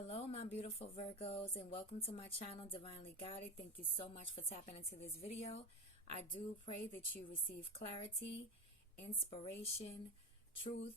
Hello, my beautiful Virgos, and welcome to my channel, Divinely Guided. Thank you so much for tapping into this video. I do pray that you receive clarity, inspiration, truth,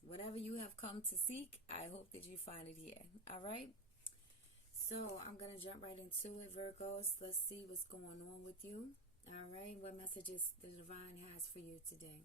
whatever you have come to seek. I hope that you find it here. All right. So I'm going to jump right into it, Virgos. Let's see what's going on with you. All right. What messages the Divine has for you today?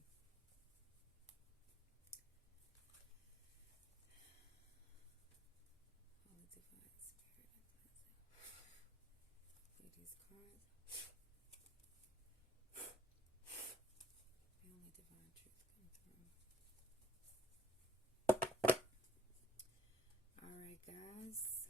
Guys,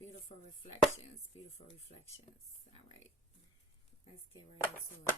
beautiful reflections, beautiful reflections. All right, let's get right into it.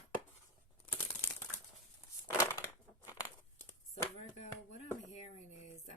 So Virgo, what I'm hearing is that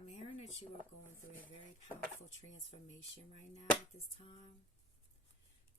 you are going through a very powerful transformation right now at this time.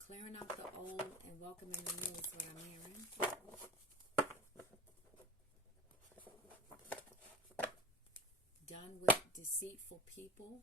Clearing out the old and welcoming the new is what I'm hearing. Done with deceitful people.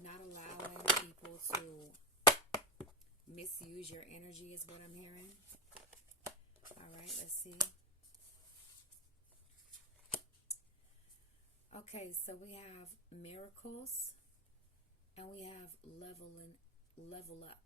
Not allowing people to misuse your energy is what I'm hearing. All right, let's see. Okay, so we have miracles and we have level up.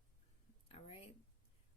All right,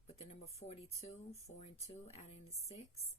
with the number 42, 4 and 2, adding the 6.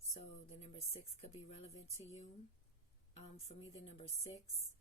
So the number 6 could be relevant to you. For me, the number 6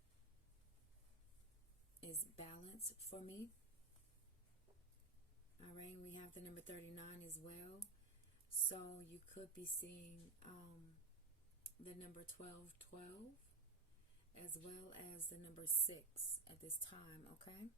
is balance for me. All right, we have the number 39 as well. So you could be seeing the number 1212 as well as the number 6 at this time, okay?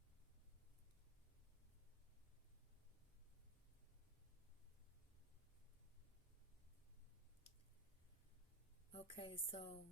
Okay, so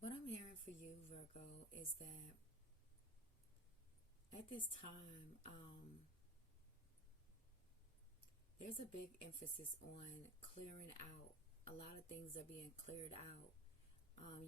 what I'm hearing for you, Virgo, is that at this time, there's a big emphasis on clearing out. A lot of things are being cleared out.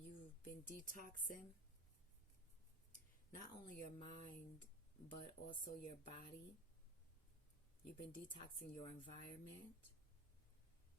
You've been detoxing not only your mind, but also your body. You've been detoxing your environment.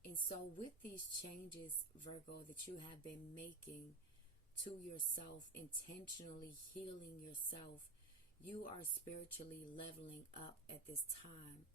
And so with these changes, Virgo, that you have been making to yourself, intentionally healing yourself, you are spiritually leveling up at this time.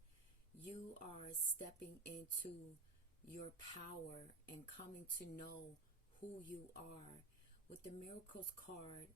You are stepping into your power and coming to know who you are. With the Miracles card,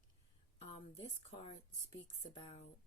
this card speaks about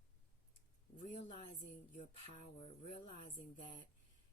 realizing your power, realizing that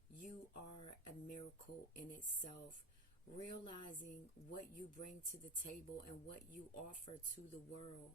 you are a miracle in itself, realizing what you bring to the table and what you offer to the world.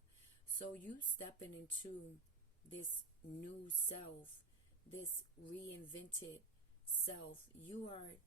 So you stepping into this new self, this reinvented self. You are,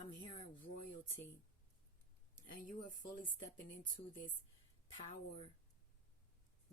I'm hearing royalty, and you are fully stepping into this power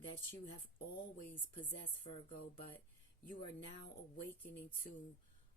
that you have always possessed, Virgo, but you are now awakening to,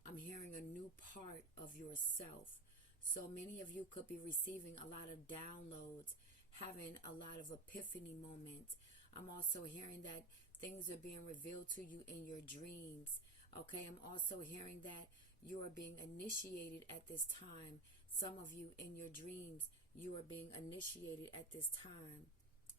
I'm hearing, a new part of yourself. So many of you could be receiving a lot of downloads, having a lot of epiphany moments. I'm also hearing that things are being revealed to you in your dreams. Okay, I'm also hearing that you are being initiated at this time. Some of you in your dreams, you are being initiated at this time.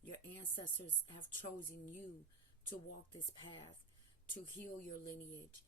Your ancestors have chosen you to walk this path, to heal your lineage.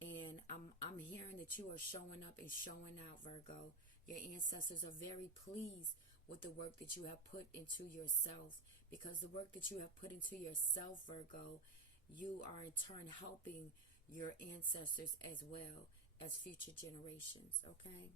And I'm hearing that you are showing up and showing out, Virgo. Your ancestors are very pleased with the work that you have put into yourself, because the work that you have put into yourself, Virgo, you are in turn helping your ancestors as well as future generations, okay?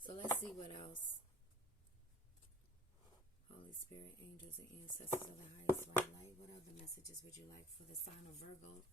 So let's see what else. Holy Spirit, angels, and ancestors of the highest white light, what other messages would you like for the sign of Virgo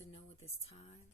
to know at this time?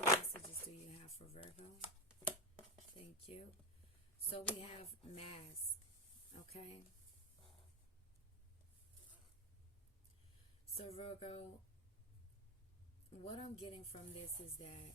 What messages do you have for Virgo? Thank you. So we have mask, okay? So Virgo, what I'm getting from this is that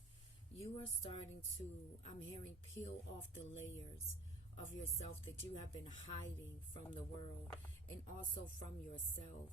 You are starting to, I'm hearing, peel off the layers of yourself that you have been hiding from the world and also from yourself.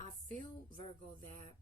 I feel, Virgo, that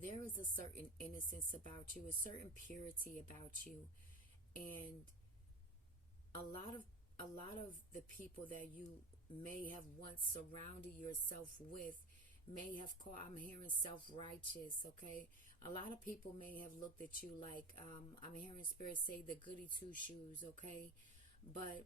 there is a certain innocence about you, a certain purity about you, and a lot of the people that you may have once surrounded yourself with may have called, I'm hearing, self-righteous. Okay, a lot of people may have looked at you like, I'm hearing spirit say, the goody two shoes. Okay, but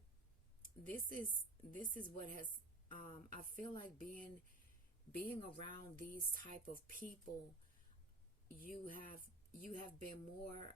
this is what has, I feel like, being around these type of people, you have been more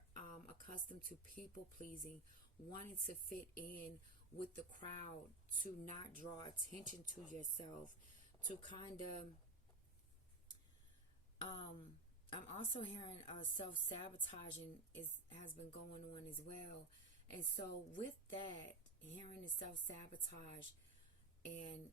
accustomed to people pleasing, wanting to fit in with the crowd, to not draw attention to yourself, to kind of, I'm also hearing self-sabotaging has been going on as well. And so with that, hearing the self-sabotage, and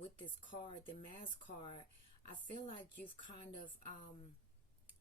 with this card, the Mask card, I feel like you've kind of,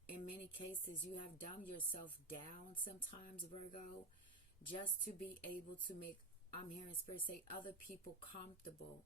in many cases, you have dumbed yourself down sometimes, Virgo, just to be able to make, I'm hearing spirit say, other people comfortable.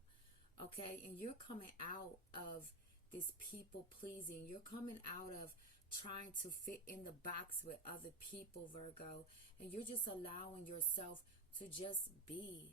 Okay, and you're coming out of this people pleasing. You're coming out of trying to fit in the box with other people, Virgo, and you're just allowing yourself to just be,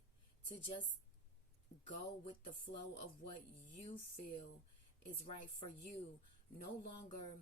to just go with the flow of what you feel is right for you. No longer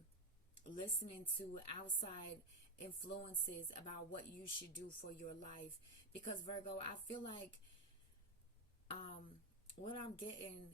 listening to outside influences about what you should do for your life. Because Virgo, I feel like what I'm getting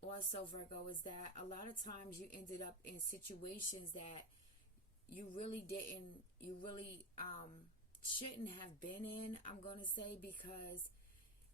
also, Virgo, is that a lot of times you ended up in situations that you really shouldn't have been in, I'm going to say, because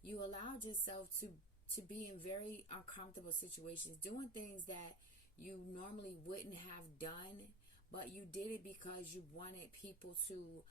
you allowed yourself to be in very uncomfortable situations, doing things that you normally wouldn't have done, but you did it because you wanted people to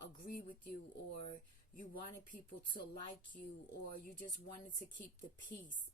agree with you, or you wanted people to like you, or you just wanted to keep the peace.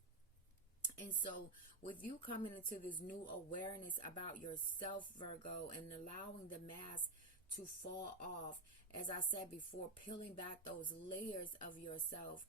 And so with you coming into this new awareness about yourself, Virgo, and allowing the mask to fall off, as I said before, peeling back those layers of yourself,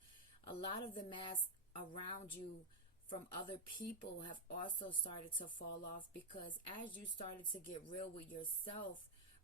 a lot of the masks around you from other people have also started to fall off, because as you started to get real with yourself,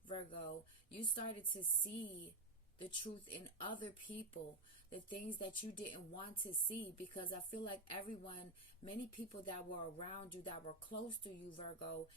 Virgo, you started to see the truth in other people, the things that you didn't want to see. Because I feel like many people that were around you, that were close to you, Virgo,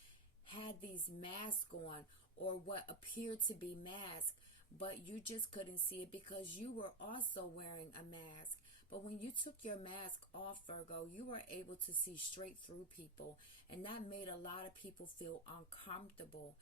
had these masks on, or what appeared to be masks, but you just couldn't see it because you were also wearing a mask. But when you took your mask off, Virgo, you were able to see straight through people, and that made a lot of people feel uncomfortable.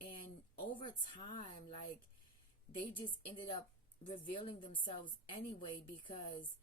And over time, like, they just ended up revealing themselves anyway, because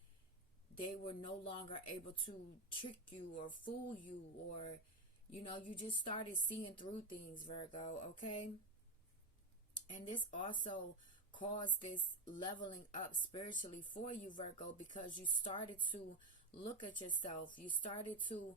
they were no longer able to trick you or fool you, or, you just started seeing through things, Virgo, okay? And this also caused this leveling up spiritually for you, Virgo, because you started to look at yourself. You started to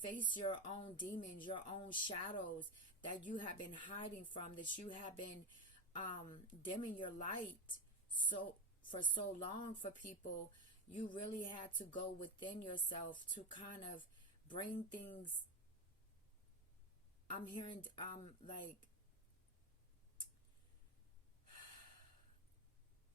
face your own demons, your own shadows that you have been hiding from, that you have been dimming your light for so long for people. You really had to go within yourself to kind of bring things, I'm hearing, like,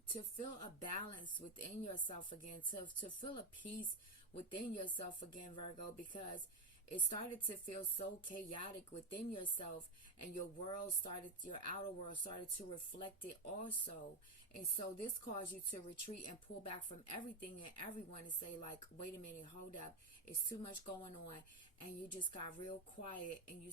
to feel a balance within yourself again, to feel a peace within yourself again, Virgo, because it started to feel so chaotic within yourself, and your outer world started to reflect it also. And so this caused you to retreat and pull back from everything and everyone, and say, like, wait a minute, hold up, it's too much going on. And you just got real quiet, and you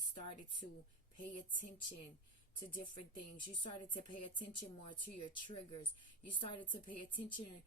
started to pay attention to different things. You started to pay attention more to your triggers. You started to pay attention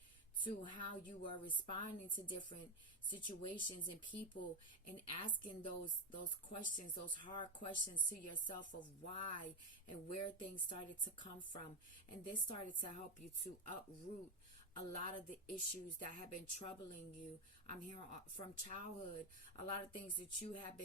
to how you were responding to different situations and people, and asking those questions, those hard questions to yourself of why and where things started to come from. And this started to help you to uproot a lot of the issues that have been troubling you. I'm hearing from childhood, a lot of things that you have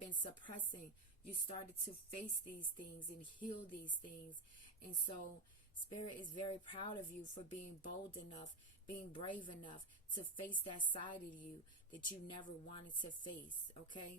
been suppressing. You started to face these things and heal these things. And so Spirit is very proud of you for being bold enough, being brave enough to face that side of you that you never wanted to face, okay?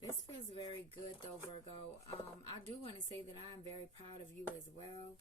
This feels very good though, Virgo. I do want to say that I am very proud of you as well.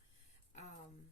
Um,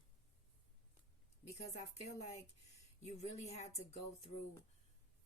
because I feel like you really had to go through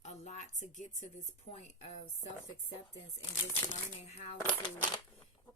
a lot to get to this point of self-acceptance and just learning how to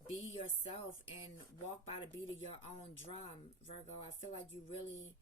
be yourself and walk by the beat of your own drum, Virgo. I feel like you really,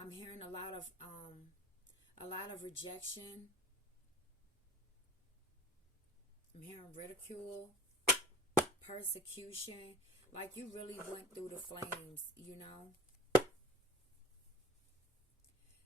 I'm hearing a lot of rejection. I'm hearing ridicule, persecution. Like you really went through the flames, you know.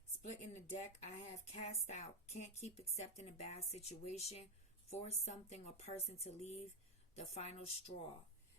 Split in the deck, I have cast out, can't keep accepting a bad situation, force something or person to leave, the final straw.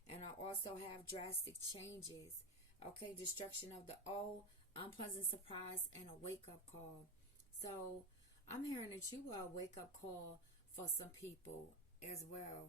And I also have drastic changes. Okay, destruction of the old, unpleasant surprise, and a wake-up call. So I'm hearing that you are a wake-up call for some people as well.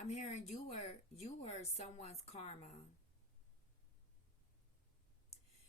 I'm hearing you were someone's karma.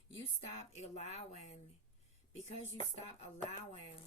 You stop allowing, because you stop allowing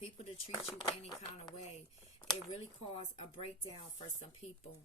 people to treat you any kind of way, it really caused a breakdown for some people.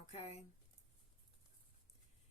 Okay?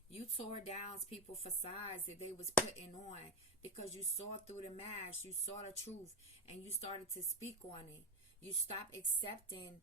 You tore down people's facades that they was putting on because you saw through the mask, you saw the truth, and you started to speak on it. You stop accepting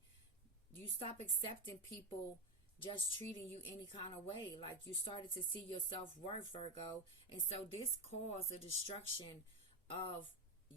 people just treating you any kind of way. Like you started to see your self-worth, Virgo. And so this caused a destruction of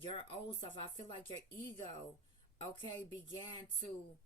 your old self. I feel like your ego, okay, began to,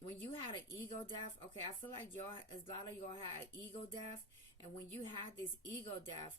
when you had an ego death, okay, I feel like a lot of y'all had an ego death. And when you had this ego death,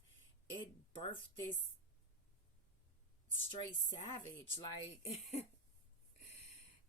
it birthed this straight savage, like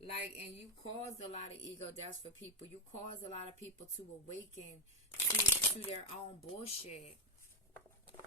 like, and you caused a lot of ego deaths for people. You caused a lot of people to awaken to their own bullshit.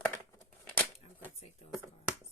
I'm going to take those cards.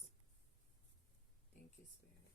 Thank you, Spirit.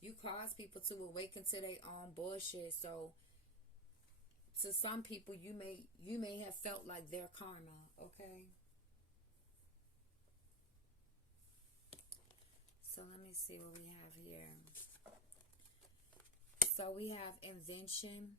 You caused people to awaken to their own bullshit. So, to some people, you may have felt like their karma, okay? So let me see what we have here. So we have invention,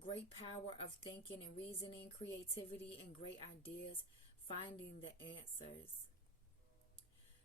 great power of thinking and reasoning, creativity, and great ideas, finding the answers.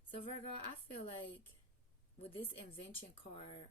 So Virgo, I feel like with this invention card,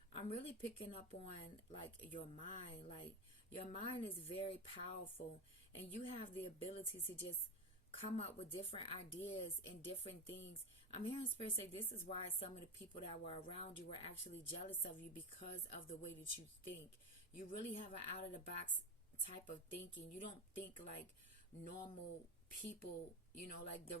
I'm really picking up on like your mind. Like your mind is very powerful and you have the ability to just come up with different ideas and different things. I'm hearing Spirit say this is why some of the people that were around you were actually jealous of you, because of the way that you think. You really have an out of the box type of thinking. You don't think like normal people, you know, like the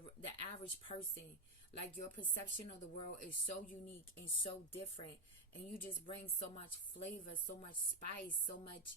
average person. Like your perception of the world is so unique and so different, and you just bring so much flavor, so much spice, so much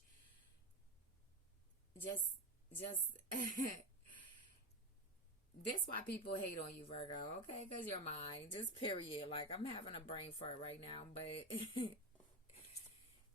just this why people hate on you, Virgo, okay? Because your mind, just period. Like, I'm having a brain fart right now, but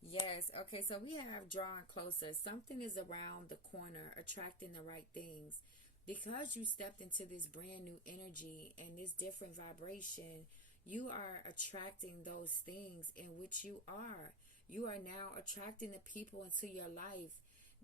yes, okay, so we have drawing closer. Something is around the corner, attracting the right things. Because you stepped into this brand new energy and this different vibration, you are attracting those things in which you are. You are now attracting the people into your life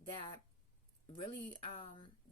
that really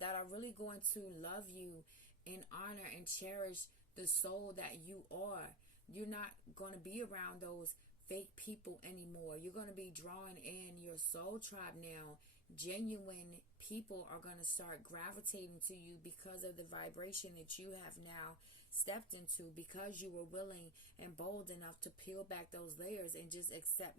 that are really going to love you and honor and cherish the soul that you are. You're not going to be around those fake people anymore. You're going to be drawing in your soul tribe now. Genuine people are going to start gravitating to you because of the vibration that you have now stepped into, because you were willing and bold enough to peel back those layers and just accept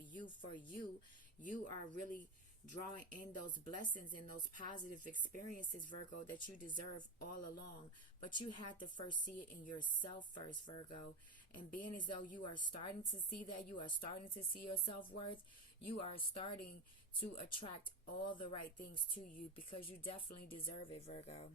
you for you. You are really drawing in those blessings and those positive experiences, Virgo, that you deserve all along. But you have to first see it in yourself first, Virgo. And being as though you are starting to see that, you are starting to see your self-worth, you are starting to attract all the right things to you, because you definitely deserve it, Virgo.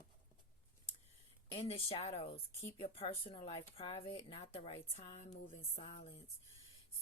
In the shadows, keep your personal life private, not the right time, move in silence.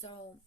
So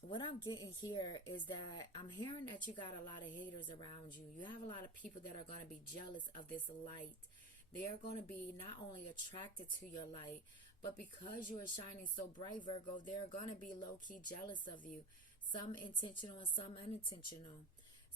what I'm getting here is that I'm hearing that you got a lot of haters around you. You have a lot of people that are going to be jealous of this light. They are going to be not only attracted to your light, but because you are shining so bright, Virgo, they're going to be low-key jealous of you. Some intentional and some unintentional.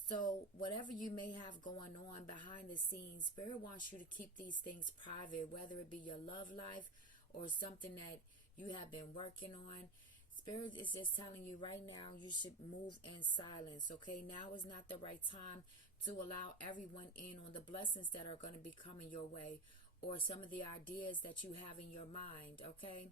So whatever you may have going on behind the scenes, Spirit wants you to keep these things private, whether it be your love life or something that you have been working on. Spirit is just telling you right now you should move in silence, okay? Now is not the right time to allow everyone in on the blessings that are going to be coming your way, or some of the ideas that you have in your mind, okay?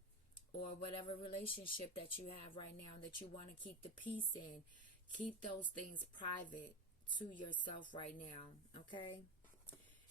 Or whatever relationship that you have right now that you want to keep the peace in. Keep those things private to yourself right now, okay?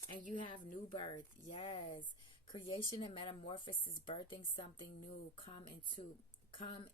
And you have new birth. Yes. Creation and metamorphosis, birthing something new, come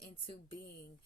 into being.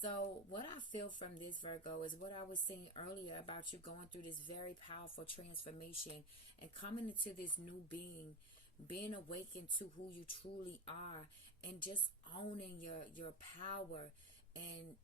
So what I feel from this, Virgo, is what I was saying earlier about you going through this very powerful transformation and coming into this new being awakened to who you truly are, and just owning your power and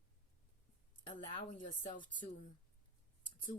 allowing yourself to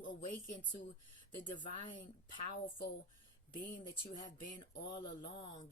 awaken to the divine, powerful being that you have been all along,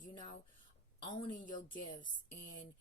owning your gifts and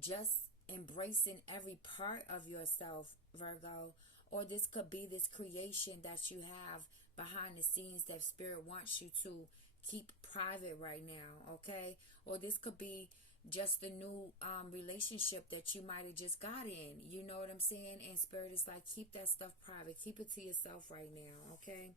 just embracing every part of yourself, Virgo. Or this could be this creation that you have behind the scenes that Spirit wants you to keep private right now, okay? Or this could be just a new relationship that you might have just got in, you know what I'm saying? And Spirit is like, keep that stuff private, keep it to yourself right now, okay?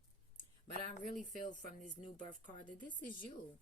But I really feel from this new birth card that this is you.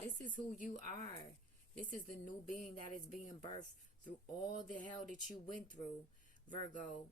This is who you are. This is the new being that is being birthed through all the hell that you went through, Virgo.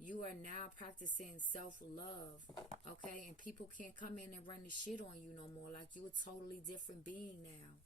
You are now practicing self-love, okay? And people can't come in and run the shit on you no more. Like, you're a totally different being now.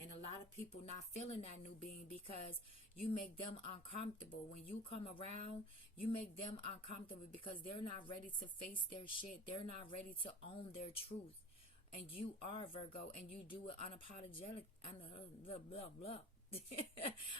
And a lot of people not feeling that new being because you make them uncomfortable. When you come around, you make them uncomfortable because they're not ready to face their shit. They're not ready to own their truth. And you are, Virgo, and you do it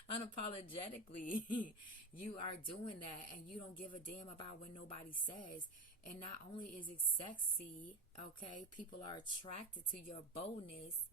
unapologetically. You are doing that, and you don't give a damn about what nobody says. And not only is it sexy, okay, people are attracted to your boldness,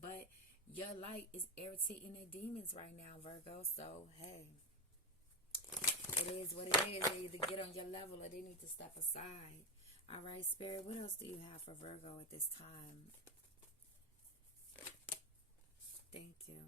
but your light is irritating their demons right now, Virgo. So, hey, it is what it is. They either get on your level or they need to step aside. All right, Spirit, what else do you have for Virgo at this time? Thank you.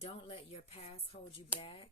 Don't let your past hold you back.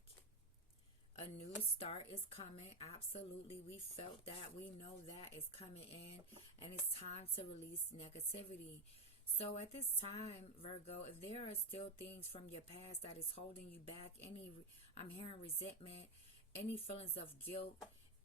A new start is coming. Absolutely. We felt that. We know that is coming in. And it's time to release negativity. So at this time, Virgo, if there are still things from your past that is holding you back, I'm hearing resentment, any feelings of guilt,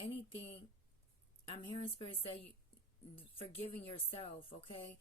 anything, I'm hearing Spirit say forgiving yourself, okay?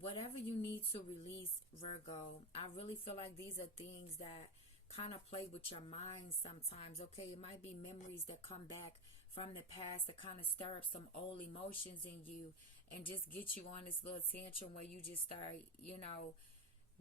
Whatever you need to release, Virgo, I really feel like these are things that kind of play with your mind sometimes, okay? It might be memories that come back from the past that kind of stir up some old emotions in you and just get you on this little tantrum where you just start,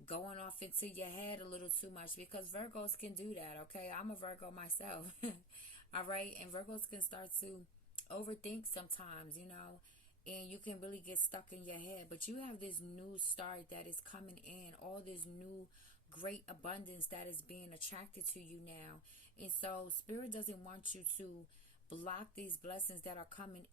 going off into your head a little too much, because Virgos can do that, okay? I'm a Virgo myself, all right? And Virgos can start to overthink sometimes, and you can really get stuck in your head. But you have this new start that is coming in, all this new great abundance that is being attracted to you now. And so Spirit doesn't want you to block these blessings that are coming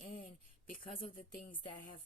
in because of the things that have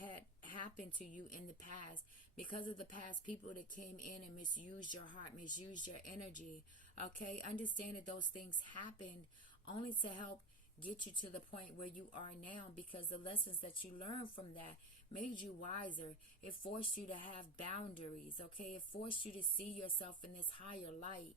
had happened to you in the past, because of the past people that came in and misused your heart, misused your energy, okay? Understand that those things happened only to help get you to the point where you are now, because the lessons that you learned from that made you wiser. It forced you to have boundaries, okay? It forced you to see yourself in this higher light.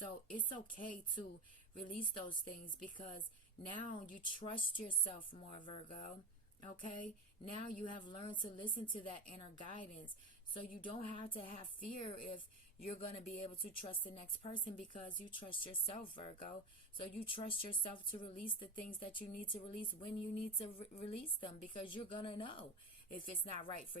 So it's okay to release those things, because now you trust yourself more, Virgo, okay? Now you have learned to listen to that inner guidance. So you don't have to have fear if you're going to be able to trust the next person because you trust yourself, Virgo. So you trust yourself to release the things that you need to release when you need to release them, because you're going to know if it's not right for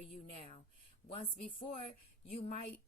you now. Once before, you might,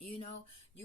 you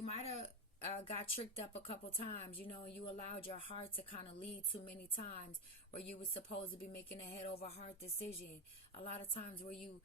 might have got tricked up a couple times, and you allowed your heart to kind of lead too many times, where you were supposed to be making a head over heart decision. A lot of times where you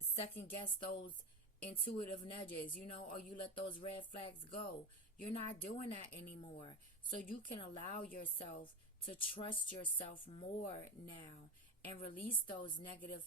second guess those intuitive nudges, or you let those red flags go. You're not doing that anymore. So you can allow yourself to trust yourself more now and release those negative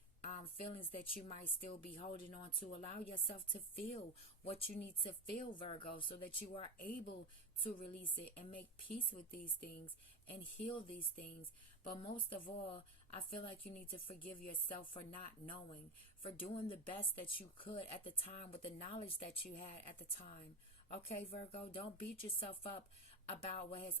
feelings that you might still be holding on to. Allow yourself to feel what you need to feel, Virgo, so that you are able to release it and make peace with these things and heal these things. But most of all, I feel like you need to forgive yourself for not knowing, for doing the best that you could at the time with the knowledge that you had at the time. Okay, Virgo, don't beat yourself up about what has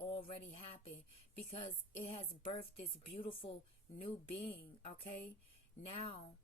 already happened, because it has birthed this beautiful new being. Okay, now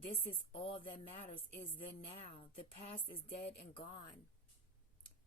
this is all that matters, is the now. The past is dead and gone,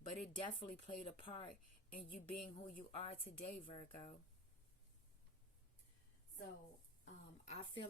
but it definitely played a part in you being who you are today, Virgo. So I feel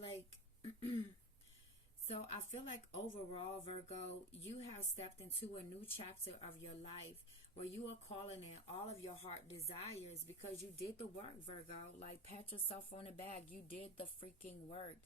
like overall, Virgo, you have stepped into a new chapter of your life where you are calling in all of your heart desires, because you did the work, Virgo. Like, pat yourself on the back. You did the freaking work.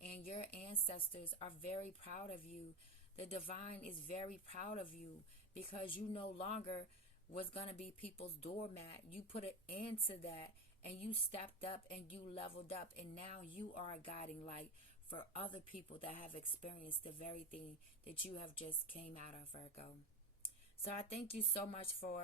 And your ancestors are very proud of you. The divine is very proud of you, because you no longer was going to be people's doormat. You put an end to that, and you stepped up and you leveled up, and now you are a guiding light for other people that have experienced the very thing that you have just came out of, Virgo. So I thank you so much for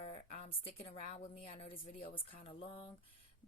sticking around with me. I know this video was kind of long,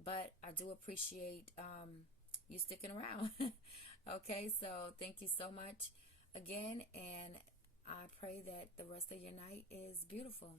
but I do appreciate you sticking around. Okay, so thank you so much again, and I pray that the rest of your night is beautiful.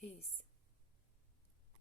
Peace.